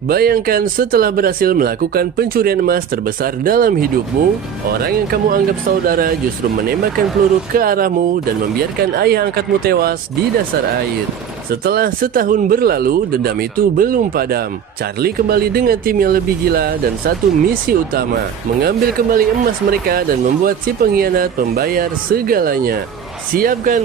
Bayangkan setelah berhasil melakukan pencurian emas terbesar dalam hidupmu, orang yang kamu anggap saudara justru menembakkan peluru ke arahmu dan membiarkan ayah angkatmu tewas di dasar air. Setelah setahun berlalu, dendam itu belum padam. Charlie kembali dengan tim yang lebih gila dan satu misi utama, mengambil kembali emas mereka dan membuat si pengkhianat membayar segalanya. Siapkan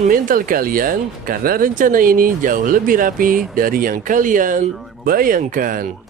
mental kalian, karena rencana ini jauh lebih rapi dari yang kalian bayangkan.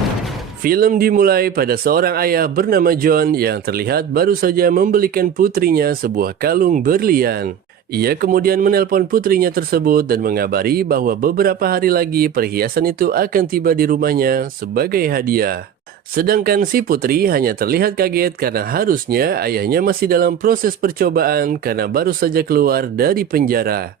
Film dimulai pada seorang ayah bernama John yang terlihat baru saja membelikan putrinya sebuah kalung berlian. Ia kemudian menelpon putrinya tersebut dan mengabari bahwa beberapa hari lagi perhiasan itu akan tiba di rumahnya sebagai hadiah. Sedangkan si putri hanya terlihat kaget karena harusnya ayahnya masih dalam proses percobaan karena baru saja keluar dari penjara.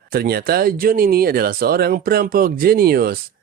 Ternyata John ini adalah seorang perampok jenius.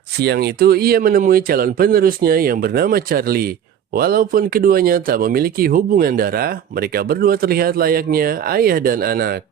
Siang itu ia menemui calon penerusnya yang bernama Charlie. Walaupun keduanya tak memiliki hubungan darah, mereka berdua terlihat layaknya ayah dan anak.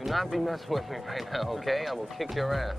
Do not be messing with me right now, okay? I will kick your ass.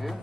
Yeah?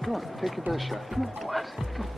Come on, take your best shot. Come on.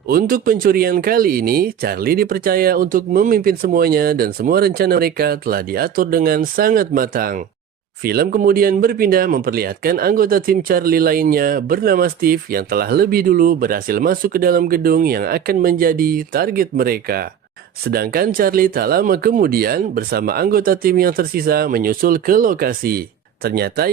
Untuk pencurian kali ini, Charlie dipercaya untuk memimpin semuanya dan semua rencana mereka telah diatur dengan sangat matang. Film kemudian berpindah memperlihatkan anggota tim Charlie lainnya bernama Steve yang telah lebih dulu berhasil masuk ke dalam gedung yang akan menjadi target mereka. Sedangkan Charlie tak lama kemudian bersama anggota tim yang tersisa menyusul ke lokasi. Ternyata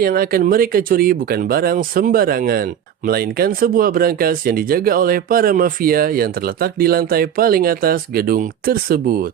yang akan mereka curi bukan barang sembarangan, melainkan sebuah berangkas yang dijaga oleh para mafia yang terletak di lantai paling atas gedung tersebut.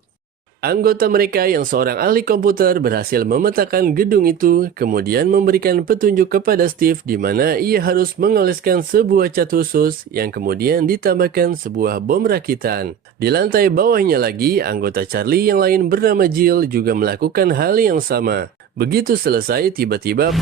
Anggota mereka yang seorang ahli komputer berhasil memetakan gedung itu, kemudian memberikan petunjuk kepada Steve di mana ia harus mengoleskan sebuah cat khusus yang kemudian ditambahkan sebuah bom rakitan. Di lantai bawahnya lagi, anggota Charlie yang lain bernama Jill juga melakukan hal yang sama. Begitu selesai, tiba-tiba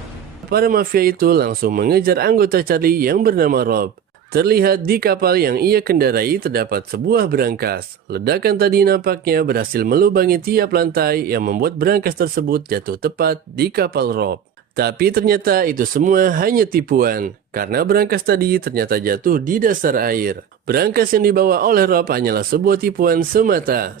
para mafia itu langsung mengejar anggota Charlie yang bernama Rob. Terlihat di kapal yang ia kendarai terdapat sebuah berangkas. Ledakan tadi nampaknya berhasil melubangi tiap lantai yang membuat berangkas tersebut jatuh tepat di kapal Rob. Tapi ternyata itu semua hanya tipuan, karena berangkas tadi ternyata jatuh di dasar air. Berangkas yang dibawa oleh Rob hanyalah sebuah tipuan semata,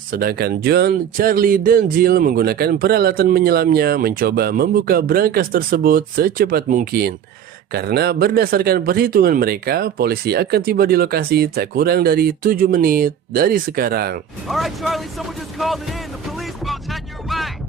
sedangkan John, Charlie, dan Jill menggunakan peralatan menyelamnya mencoba membuka berangkas tersebut secepat mungkin. Karena berdasarkan perhitungan mereka, polisi akan tiba di lokasi tak kurang dari 7 menit dari sekarang. Alright, Charlie, someone just called it in. The police boat's heading your way.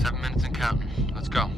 7 minutes and counting. Let's go.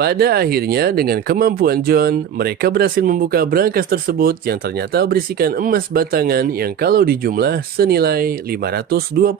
Pada akhirnya, dengan kemampuan John, mereka berhasil membuka berangkas tersebut yang ternyata berisikan emas batangan yang kalau dijumlah senilai 525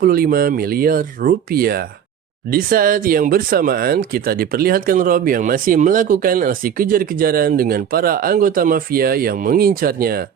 miliar rupiah. Di saat yang bersamaan, kita diperlihatkan Rob yang masih melakukan aksi kejar-kejaran dengan para anggota mafia yang mengincarnya.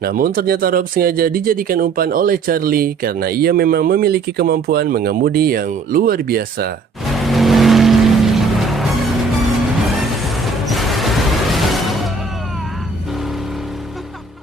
Namun ternyata Rob sengaja dijadikan umpan oleh Charlie karena ia memang memiliki kemampuan mengemudi yang luar biasa.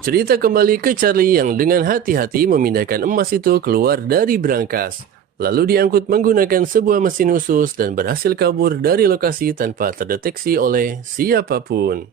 Cerita kembali ke Charlie yang dengan hati-hati memindahkan emas itu keluar dari berangkas. Lalu diangkut menggunakan sebuah mesin khusus dan berhasil kabur dari lokasi tanpa terdeteksi oleh siapapun.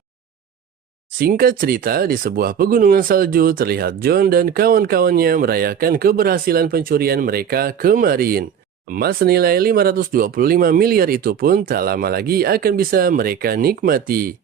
Singkat cerita, di sebuah pegunungan salju terlihat John dan kawan-kawannya merayakan keberhasilan pencurian mereka kemarin. Emas senilai 525 miliar itu pun tak lama lagi akan bisa mereka nikmati.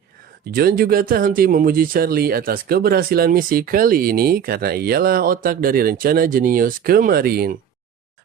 John juga tak henti memuji Charlie atas keberhasilan misi kali ini karena ialah otak dari rencana jenius kemarin.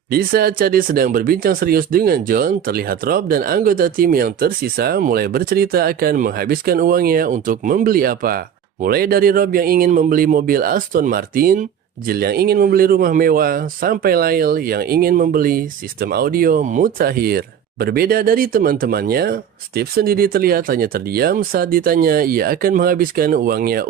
Di saat Charlie sedang berbincang serius dengan John, terlihat Rob dan anggota tim yang tersisa mulai bercerita akan menghabiskan uangnya untuk membeli apa. Mulai dari Rob yang ingin membeli mobil Aston Martin, Jill yang ingin membeli rumah mewah, sampai Lyle yang ingin membeli sistem audio mutakhir. Berbeda dari teman-temannya, Steve sendiri terlihat hanya terdiam saat ditanya ia akan menghabiskan uangnya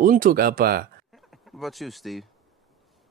untuk apa. What about you, Steve?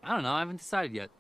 I don't know. I haven't decided yet.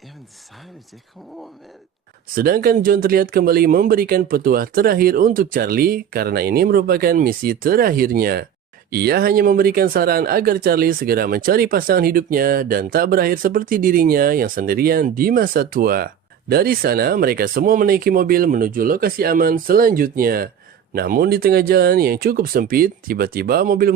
You haven't decided yet? Come on, man. Sedangkan John terlihat kembali memberikan petuah terakhir untuk Charlie karena ini merupakan misi terakhirnya. Ia hanya memberikan saran agar Charlie segera mencari pasangan hidupnya dan tak berakhir seperti dirinya yang sendirian di masa tua. Dari sana, mereka semua menaiki mobil menuju lokasi aman selanjutnya. Namun di tengah jalan yang cukup sempit, tiba-tiba mobil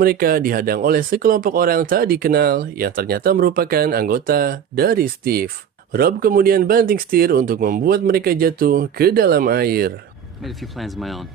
mereka dihadang oleh sekelompok orang tak dikenal yang ternyata merupakan anggota dari Steve. Rob kemudian banting setir untuk membuat mereka jatuh ke dalam air. Made a few plans of my own.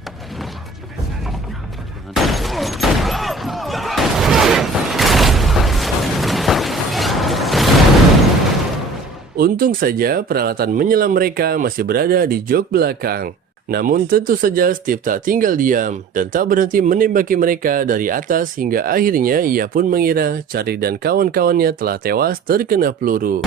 Untung saja peralatan menyelam mereka masih berada di jok belakang. Namun tentu saja Steve tak tinggal diam dan tak berhenti menembaki mereka dari atas hingga akhirnya ia pun mengira Charlie dan kawan-kawannya telah tewas terkena peluru.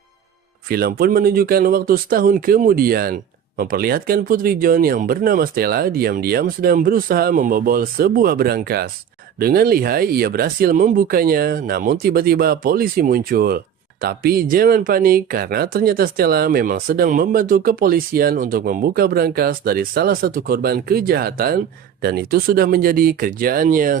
Film pun menunjukkan waktu setahun kemudian, memperlihatkan putri John yang bernama Stella diam-diam sedang berusaha membobol sebuah berangkas. Dengan lihai ia berhasil membukanya, namun tiba-tiba polisi muncul. Tapi jangan panik karena ternyata Stella memang sedang membantu kepolisian untuk membuka berangkas dari salah satu korban kejahatan dan itu sudah menjadi kerjaannya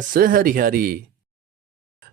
sehari-hari.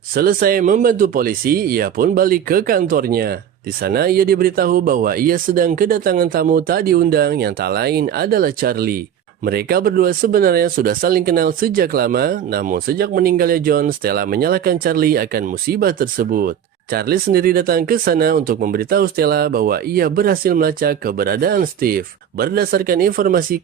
Selesai membantu polisi, ia pun balik ke kantornya. Di sana ia diberitahu bahwa ia sedang kedatangan tamu tak diundang yang tak lain adalah Charlie. Mereka berdua sebenarnya sudah saling kenal sejak lama, namun sejak meninggalnya John, Stella menyalahkan Charlie akan musibah tersebut. Charlie sendiri datang ke sana untuk memberitahu Stella bahwa ia berhasil melacak keberadaan Steve. Berdasarkan informasi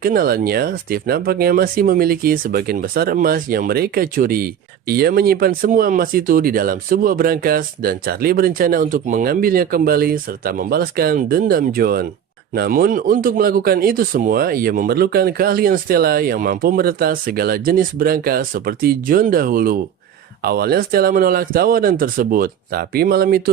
kenalannya, Steve nampaknya masih memiliki sebagian besar emas yang mereka curi. Ia menyimpan semua emas itu di dalam sebuah berangkas dan Charlie berencana untuk mengambilnya kembali serta membalaskan dendam John. Namun, untuk melakukan itu semua, ia memerlukan keahlian Stella yang mampu meretas segala jenis berangkas seperti John dahulu. Awalnya Stella menolak tawaran tersebut, tapi malam itu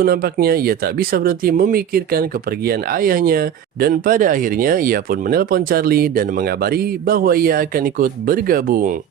nampaknya ia tak bisa berhenti memikirkan kepergian ayahnya dan pada akhirnya ia pun menelpon Charlie dan mengabari bahwa ia akan ikut bergabung.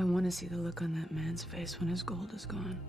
I want to see the look on that man's face when his gold is gone.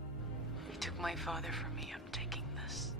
He took my father from me. I'm taking this.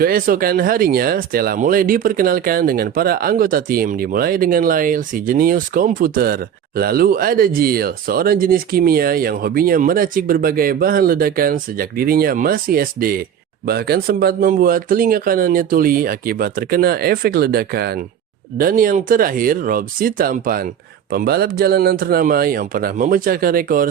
Keesokan harinya, Stella mulai diperkenalkan dengan para anggota tim, dimulai dengan Lyle, si jenius komputer. Lalu ada Jill, seorang jenis kimia yang hobinya meracik berbagai bahan ledakan sejak dirinya masih SD. Bahkan sempat membuat telinga kanannya tuli akibat terkena efek ledakan. Dan yang terakhir, Rob si tampan, pembalap jalanan ternama yang pernah memecahkan rekor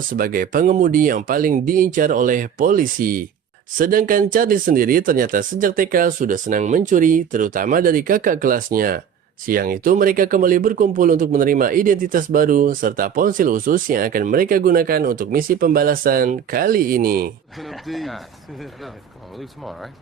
sebagai pengemudi yang paling diincar oleh polisi. Sedangkan Charlie sendiri ternyata sejak TK sudah senang mencuri, terutama dari kakak kelasnya. Siang itu mereka kembali berkumpul untuk menerima identitas baru serta ponsel khusus yang akan mereka gunakan untuk misi pembalasan kali ini. Come on, we'll leave tomorrow, right?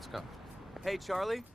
Let's go. Hey, Charlie.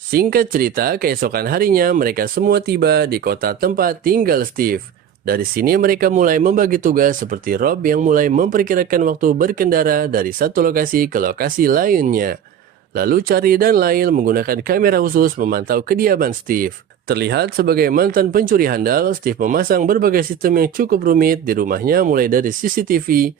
Singkat cerita, keesokan harinya mereka semua tiba di kota tempat tinggal Steve. Dari sini mereka mulai membagi tugas seperti Rob yang mulai memperkirakan waktu berkendara dari satu lokasi ke lokasi lainnya. Lalu Charlie dan Lyle menggunakan kamera khusus memantau kediaman Steve. Terlihat sebagai mantan pencuri handal, Steve memasang berbagai sistem yang cukup rumit di rumahnya mulai dari CCTV,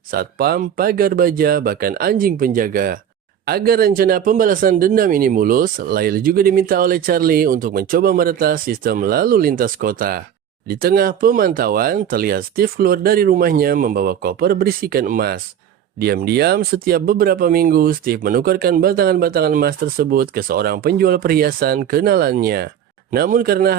satpam, pagar baja, bahkan anjing penjaga. Agar rencana pembalasan dendam ini mulus, Lyle juga diminta oleh Charlie untuk mencoba meretas sistem lalu lintas kota. Di tengah pemantauan, terlihat Steve keluar dari rumahnya membawa koper berisikan emas. Diam-diam, setiap beberapa minggu, Steve menukarkan batangan-batangan emas tersebut ke seorang penjual perhiasan kenalannya. Namun karena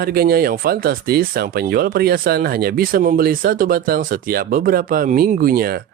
harganya yang fantastis, sang penjual perhiasan hanya bisa membeli satu batang setiap beberapa minggunya.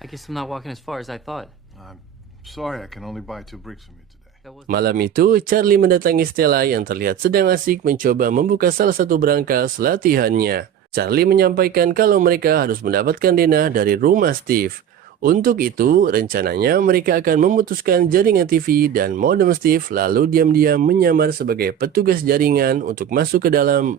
I guess I'm not walking as far as I thought. I'm sorry, I can only buy 2 bricks from you today. Malam itu, Charlie mendatangi Stella yang terlihat sedang asik mencoba membuka salah satu berangkas latihannya. Charlie menyampaikan kalau mereka harus mendapatkan denah dari rumah Steve. Untuk itu, rencananya mereka akan memutuskan jaringan TV dan modem Steve lalu diam-diam menyamar sebagai petugas jaringan untuk masuk ke dalam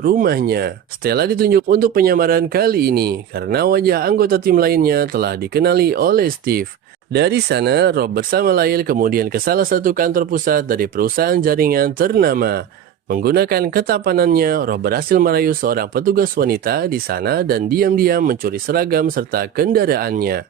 rumahnya. Stella ditunjuk untuk penyamaran kali ini karena wajah anggota tim lainnya telah dikenali oleh Steve. Dari sana, Rob bersama Lyle kemudian ke salah satu kantor pusat dari perusahaan jaringan ternama. Menggunakan ketapanannya, Rob berhasil merayu seorang petugas wanita di sana dan diam-diam mencuri seragam serta kendaraannya.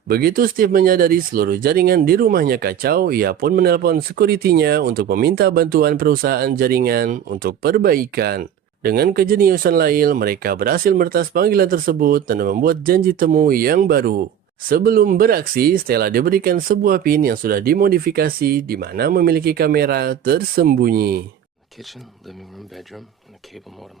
Begitu Steve menyadari seluruh jaringan di rumahnya kacau, ia pun menelpon security-nya untuk meminta bantuan perusahaan jaringan untuk perbaikan. Dengan kejeniusan Lyle, mereka berhasil meretas panggilan tersebut dan membuat janji temu yang baru. Sebelum beraksi, Stella diberikan sebuah pin yang sudah dimodifikasi di mana memiliki kamera tersembunyi. Kitchen, living room, bedroom, and a cable modem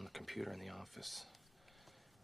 on the computer in the office.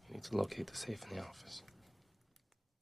You need to locate the safe in the office.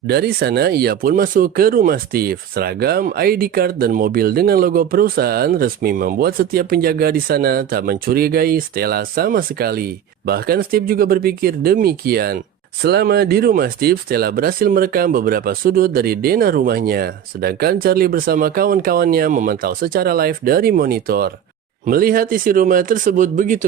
Dari sana, ia pun masuk ke rumah Steve. Seragam, ID card, dan mobil dengan logo perusahaan resmi membuat setiap penjaga di sana tak mencurigai Stella sama sekali. Bahkan Steve juga berpikir demikian. Selama di rumah Steve, Stella berhasil merekam beberapa sudut dari denah rumahnya, sedangkan Charlie bersama kawan-kawannya memantau secara live dari monitor. Melihat isi rumah tersebut begitu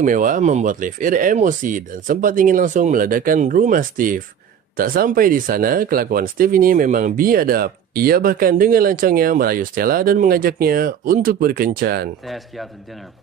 mewah, membuat Liv emosi dan sempat ingin langsung meledakkan rumah Steve. Tak sampai di sana, kelakuan Steve ini memang biadab. Ia bahkan dengan lancangnya merayu Stella dan mengajaknya untuk berkencan. They ask you out to dinner.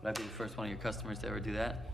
Would I be the first one of your customers to ever do that?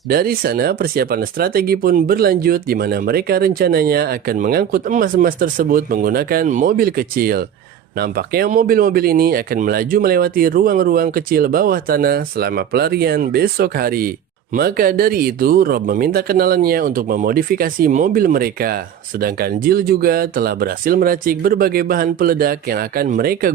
Dari sana, persiapan strategi pun berlanjut di mana mereka rencananya akan mengangkut emas-emas tersebut menggunakan mobil kecil. Nampaknya mobil-mobil ini akan melaju melewati ruang-ruang kecil bawah tanah selama pelarian besok hari. Maka dari itu, Rob meminta kenalannya untuk memodifikasi mobil mereka. Sedangkan Jill juga telah berhasil meracik berbagai bahan peledak yang akan mereka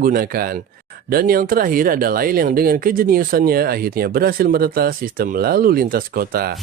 gunakan. Dan yang terakhir ada Lyle yang dengan kejeniusannya akhirnya berhasil meretas sistem lalu lintas kota.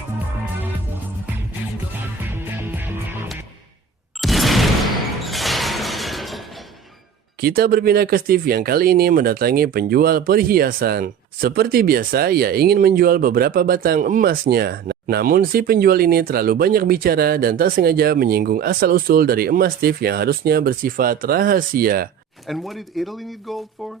Kita berpindah ke Steve yang kali ini mendatangi penjual perhiasan. Seperti biasa, ia ingin menjual beberapa batang emasnya. Namun si penjual ini terlalu banyak bicara dan tak sengaja menyinggung asal-usul dari emas Steve yang harusnya bersifat rahasia. And what did Italy need gold for?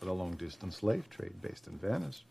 For the long-distance slave trade based in Venice.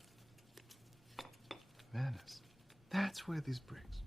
Venice. That's where these bricks.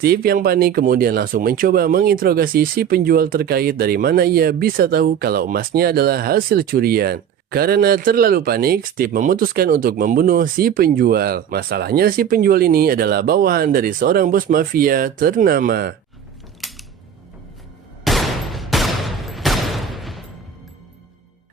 Steve yang panik kemudian langsung mencoba menginterogasi si penjual terkait dari mana ia bisa tahu kalau emasnya adalah hasil curian. Karena terlalu panik, Steve memutuskan untuk membunuh si penjual. Masalahnya si penjual ini adalah bawahan dari seorang bos mafia ternama.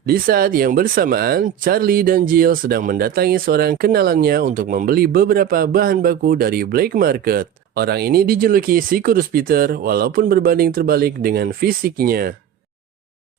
Di saat yang bersamaan, Charlie dan Jill sedang mendatangi seorang kenalannya untuk membeli beberapa bahan baku dari black market. Orang ini dijuluki si kurus Peter walaupun berbanding terbalik dengan fisiknya.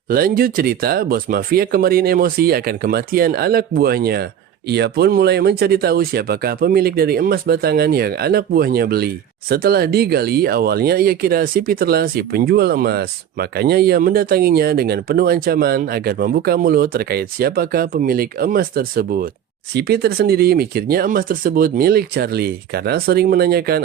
Lanjut cerita, bos mafia kemarin emosi akan kematian anak buahnya. Ia pun mulai mencari tahu siapakah pemilik dari emas batangan yang anak buahnya beli. Setelah digali, awalnya ia kira si Peterlah si penjual emas. Makanya ia mendatanginya dengan penuh ancaman agar membuka mulut terkait siapakah pemilik emas tersebut. Si Peter sendiri mikirnya emas tersebut milik Charlie karena sering menanyakan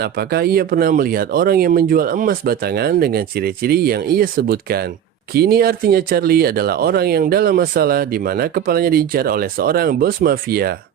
apakah ia pernah melihat orang yang menjual emas batangan dengan ciri-ciri yang ia sebutkan. Kini artinya Charlie adalah orang yang dalam masalah di mana kepalanya diincar oleh seorang bos mafia.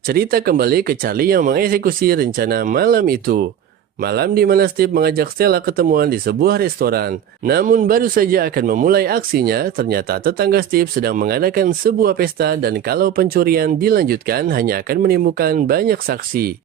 Cerita kembali ke Charlie yang mengeksekusi rencana malam itu. Malam di mana Steve mengajak Stella ketemuan di sebuah restoran. Namun baru saja akan memulai aksinya, ternyata tetangga Steve sedang mengadakan sebuah pesta dan kalau pencurian dilanjutkan hanya akan menimbulkan banyak saksi.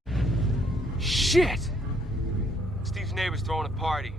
Shit! Steve's neighbor's throwing a party.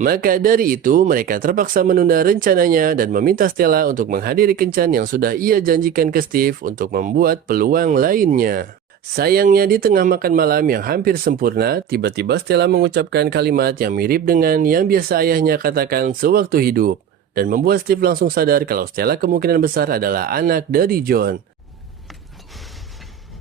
Maka dari itu, mereka terpaksa menunda rencananya dan meminta Stella untuk menghadiri kencan yang sudah ia janjikan ke Steve untuk membuat peluang lainnya. Sayangnya di tengah makan malam yang hampir sempurna, tiba-tiba Stella mengucapkan kalimat yang mirip dengan yang biasa ayahnya katakan sewaktu hidup. Dan membuat Steve langsung sadar kalau Stella kemungkinan besar adalah anak dari John.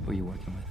Who are you working with?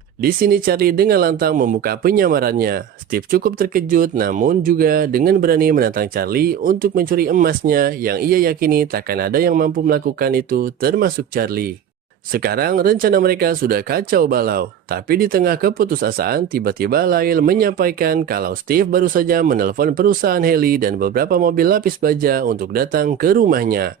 Di sini Charlie dengan lantang membuka penyamarannya. Steve cukup terkejut namun juga dengan berani menantang Charlie untuk mencuri emasnya yang ia yakini takkan ada yang mampu melakukan itu termasuk Charlie. Sekarang rencana mereka sudah kacau balau, tapi di tengah keputusasaan tiba-tiba Lyle menyampaikan kalau Steve baru saja menelpon perusahaan heli dan beberapa mobil lapis baja untuk datang ke rumahnya.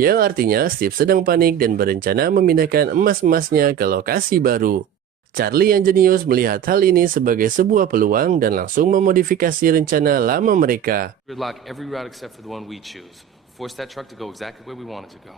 Yang artinya Steve sedang panik dan berencana memindahkan emas-emasnya ke lokasi baru. Charlie yang jenius melihat hal ini sebagai sebuah peluang dan langsung memodifikasi rencana lama mereka. Gridlock every route except for the one we choose. Force that truck to go exactly where we want it to go.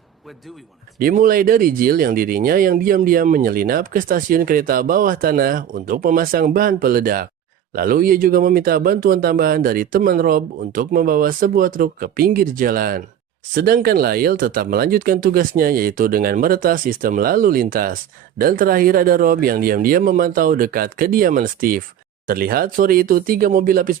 Where do we want to? Dimulai dari Jill yang dirinya yang diam-diam menyelinap ke stasiun kereta bawah tanah untuk memasang bahan peledak. Lalu ia juga meminta bantuan tambahan dari teman Rob untuk membawa sebuah truk ke pinggir jalan. Sedangkan Lyle tetap melanjutkan tugasnya yaitu dengan meretas sistem lalu lintas. Dan terakhir ada Rob yang diam-diam memantau dekat kediaman Steve. Terlihat sore itu 3 mobil lapis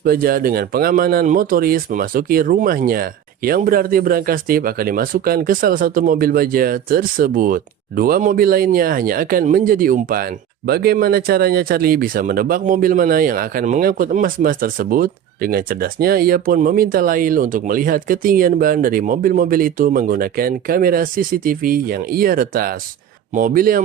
baja dengan pengamanan motoris memasuki rumahnya. Yang berarti berangkas Steve akan dimasukkan ke salah satu mobil baja tersebut. 2 mobil lainnya hanya akan menjadi umpan. Bagaimana caranya Charlie bisa menebak mobil mana yang akan mengangkut emas-emas tersebut? Dengan cerdasnya ia pun meminta Lyle untuk melihat ketinggian ban dari mobil-mobil itu menggunakan kamera CCTV yang ia retas. Mobil yang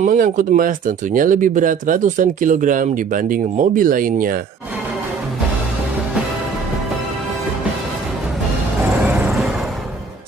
mengangkut emas tentunya lebih berat ratusan kilogram dibanding mobil lainnya.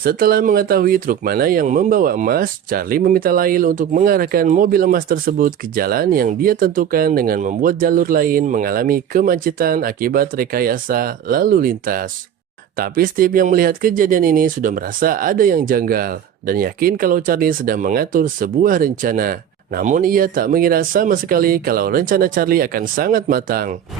Setelah mengetahui truk mana yang membawa emas, Charlie meminta Lyle untuk mengarahkan mobil emas tersebut ke jalan yang dia tentukan dengan membuat jalur lain mengalami kemacetan akibat rekayasa lalu lintas. Tapi Steve yang melihat kejadian ini sudah merasa ada yang janggal dan yakin kalau Charlie sedang mengatur sebuah rencana. Namun ia tak mengira sama sekali kalau rencana Charlie akan sangat matang.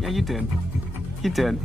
Yeah, you did. You did.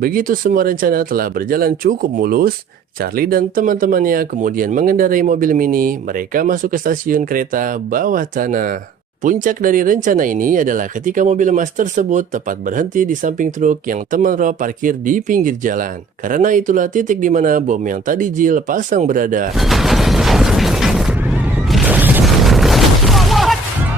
Begitu semua rencana telah berjalan cukup mulus, Charlie dan teman-temannya kemudian mengendarai mobil mini. Mereka masuk ke stasiun kereta bawah tanah. Puncak dari rencana ini adalah ketika mobil emas tersebut tepat berhenti di samping truk yang teman Rob parkir di pinggir jalan. Karena itulah titik di mana bom yang tadi Jill pasang berada.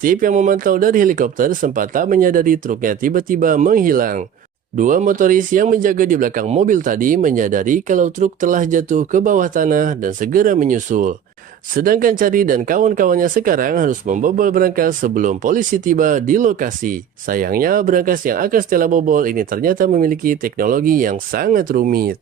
Steve yang memantau dari helikopter sempat tak menyadari truknya tiba-tiba menghilang. 2 motoris yang menjaga di belakang mobil tadi menyadari kalau truk telah jatuh ke bawah tanah dan segera menyusul. Sedangkan Charlie dan kawan-kawannya sekarang harus membobol berangkas sebelum polisi tiba di lokasi. Sayangnya berangkas yang akan Stella bobol ini ternyata memiliki teknologi yang sangat rumit.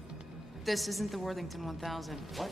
This isn't the Worthington 1000. What?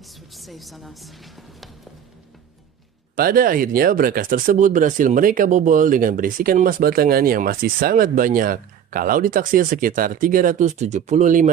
He switched safes on us. Pada akhirnya berangkas tersebut berhasil mereka bobol dengan berisikan emas batangan yang masih sangat banyak. Kalau ditaksir sekitar 375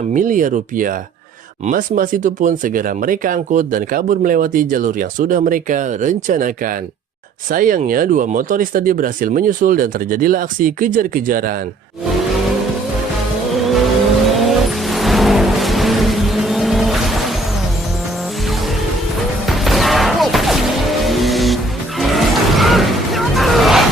miliar rupiah. Emas-emas itu pun segera mereka angkut dan kabur melewati jalur yang sudah mereka rencanakan. Sayangnya 2 motoris tadi berhasil menyusul dan terjadilah aksi kejar-kejaran.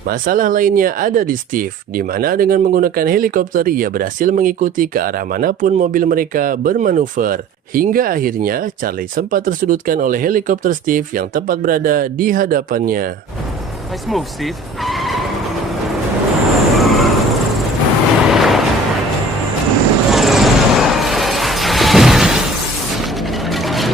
Masalah lainnya ada di Steve, di mana dengan menggunakan helikopter ia berhasil mengikuti ke arah manapun mobil mereka bermanuver. Hingga akhirnya Charlie sempat tersudutkan oleh helikopter Steve yang tepat berada di hadapannya. Nice move, Steve.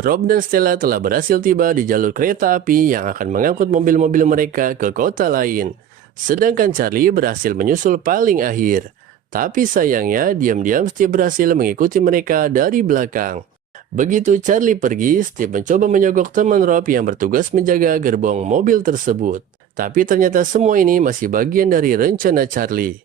Rob dan Stella telah berhasil tiba di jalur kereta api yang akan mengangkut mobil-mobil mereka ke kota lain. Sedangkan Charlie berhasil menyusul paling akhir. Tapi sayangnya diam-diam Steve berhasil mengikuti mereka dari belakang. Begitu Charlie pergi, Steve mencoba menyogok teman Rob yang bertugas menjaga gerbong mobil tersebut. Tapi ternyata semua ini masih bagian dari rencana Charlie.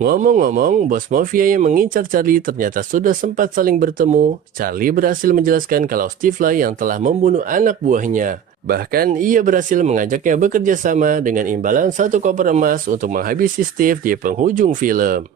Ngomong-ngomong, bos mafia yang mengincar Charlie ternyata sudah sempat saling bertemu. Charlie berhasil menjelaskan kalau Steve lah yang telah membunuh anak buahnya. Bahkan ia berhasil mengajaknya bekerja sama dengan imbalan 1 koper emas untuk menghabisi Steve di penghujung film.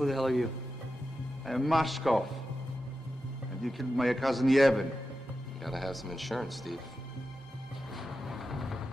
Who the hell are you? I am Mashkov. And you killed my cousin Yevon. Gotta have some insurance, Steve.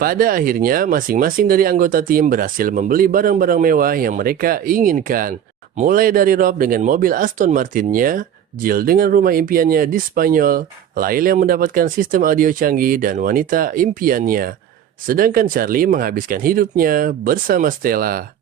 Pada akhirnya, masing-masing dari anggota tim berhasil membeli barang-barang mewah yang mereka inginkan. Mulai dari Rob dengan mobil Aston Martin-nya, Jill dengan rumah impiannya di Spanyol, Lyle yang mendapatkan sistem audio canggih dan wanita impiannya. Sedangkan Charlie menghabiskan hidupnya bersama Stella.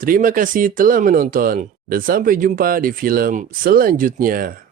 Terima kasih telah menonton, dan sampai jumpa di film selanjutnya.